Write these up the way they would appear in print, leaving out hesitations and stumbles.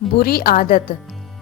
बुरी आदत।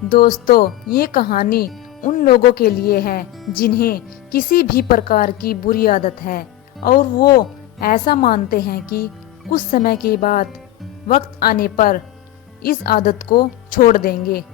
दोस्तों, ये कहानी उन लोगों के लिए है जिन्हें किसी भी प्रकार की बुरी आदत है और वो ऐसा मानते हैं कि कुछ समय के बाद वक्त आने पर इस आदत को छोड़ देंगे।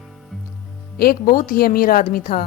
एक बहुत ही अमीर आदमी था।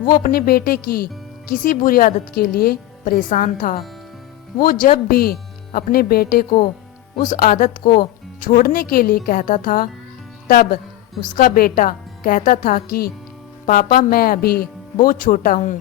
वो अपने बेटे की किसी बुरी आदत के लिए परेशान था। वो जब भी अपने बेटे को उस आदत को छोड़ने के लिए कहता था, तब उसका बेटा कहता था कि पापा, मैं अभी बहुत छोटा हूँ,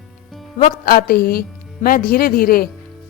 वक्त आते ही मैं धीरे धीरे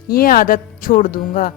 ये आदत छोड़ दूंगा।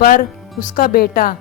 पर उसका बेटा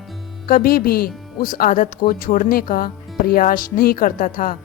कभी भी उस आदत को छोड़ने का प्रयास नहीं करता था।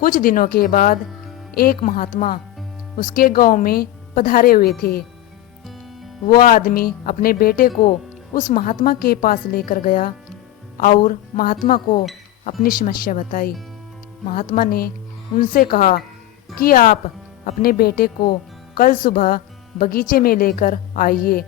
कुछ दिनों के बाद एक महात्मा उसके गांव में पधारे हुए थे। वो आदमी अपने बेटे को उस महात्मा के पास लेकर गया और महात्मा को अपनी समस्या बताई। महात्मा ने उनसे कहा कि आप अपने बेटे को कल सुबह बगीचे में लेकर आइए,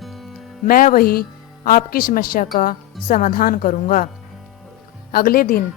मैं वही आपकी समस्या का समाधान करूंगा। अगले दिन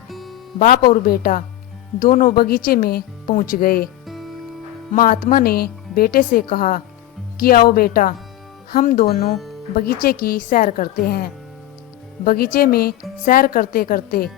बाप और बेटा दोनों बगीचे में पहुंच गए। महात्मा ने बेटे से कहा कि आओ बेटा, हम दोनों बगीचे की सैर करते हैं। बगीचे में सैर करते करते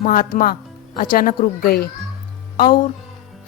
महात्मा अचानक रुक गए और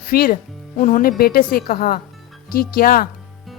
फिर उन्होंने बेटे से कहा कि क्या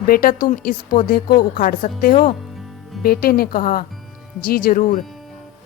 बेटा, तुम इस पौधे को उखाड़ सकते हो? बेटे ने कहा, जी जरूर,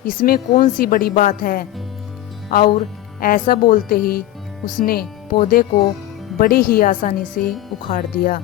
इसमें कौन सी बड़ी बात है। और ऐसा बोलते ही उसने पौधे को बड़ी ही आसानी से उखाड़ दिया।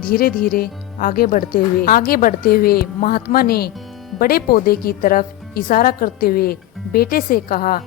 धीरे धीरे आगे बढ़ते हुए महात्मा ने बड़े पौधे की तरफ इशारा करते हुए बेटे से कहा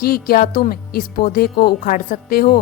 कि क्या तुम इस पौधे को उखाड़ सकते हो?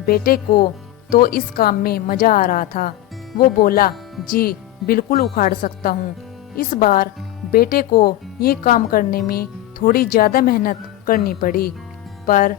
बेटे को तो इस काम में मजा आ रहा था। वो बोला, जी बिल्कुल उखाड़ सकता हूँ। इस बार बेटे को ये काम करने में थोड़ी ज्यादा मेहनत करनी पड़ी, पर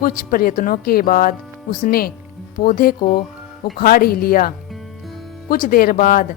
कुछ प्रयत्नों के बाद उसने पौधे को उखाड़ ही लिया। कुछ देर बाद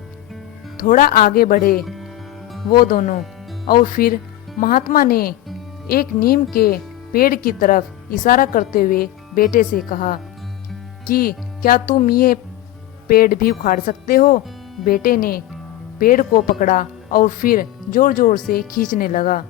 थोड़ा आगे बढ़े वो दोनों और फिर महात्मा ने एक नीम के पेड़ की तरफ इशारा करते हुए बेटे से कहा कि क्या तुम ये पेड़ भी उखाड़ सकते हो? बेटे ने पेड़ को पकड़ा और फिर जोर जोर से खींचने लगा।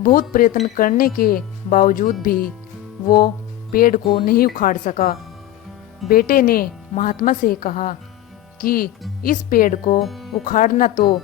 बहुत प्रयत्न करने के बावजूद भी वो पेड़ को नहीं उखाड़ सका। बेटे ने महात्मा से कहा कि इस पेड़ को उखाड़ना तो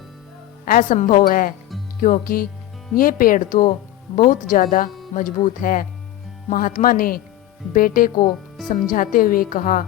असंभव है, क्योंकि ये पेड़ तो बहुत ज़्यादा मजबूत है। महात्मा ने बेटे को समझाते हुए कहा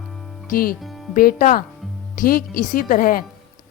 कि बेटा, ठीक इसी तरह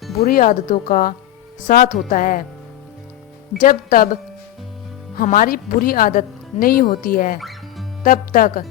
बुरी आदतों का साथ होता है। जब तक हमारी बुरी आदत नहीं होती है, तब तक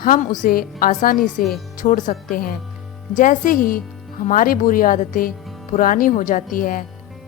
हम उसे आसानी से छोड़ सकते हैं। जैसे ही हमारी बुरी आदतें पुरानी हो जाती है,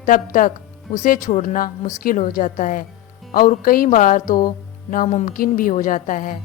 तब तक उसे छोड़ना मुश्किल हो जाता है और कई बार तो नामुमकिन भी हो जाता है।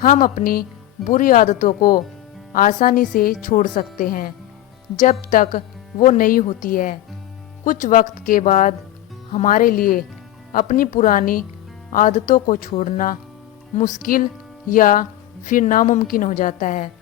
हम अपनी बुरी आदतों को आसानी से छोड़ सकते हैं जब तक वो नहीं होती है। कुछ वक्त के बाद हमारे लिए अपनी पुरानी आदतों को छोड़ना मुश्किल या फिर नामुमकिन हो जाता है।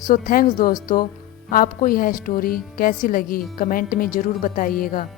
सो थैंक्स दोस्तों, आपको यह स्टोरी कैसी लगी कमेंट में ज़रूर बताइएगा।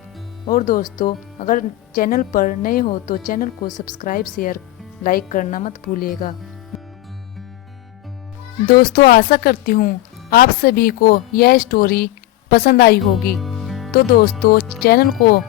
और दोस्तों, अगर चैनल पर नए हो तो चैनल को सब्सक्राइब, शेयर, लाइक करना मत भूलिएगा। दोस्तों, आशा करती हूँ आप सभी को यह स्टोरी पसंद आई होगी। तो दोस्तों, चैनल को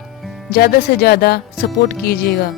ज़्यादा से ज़्यादा सपोर्ट कीजिएगा।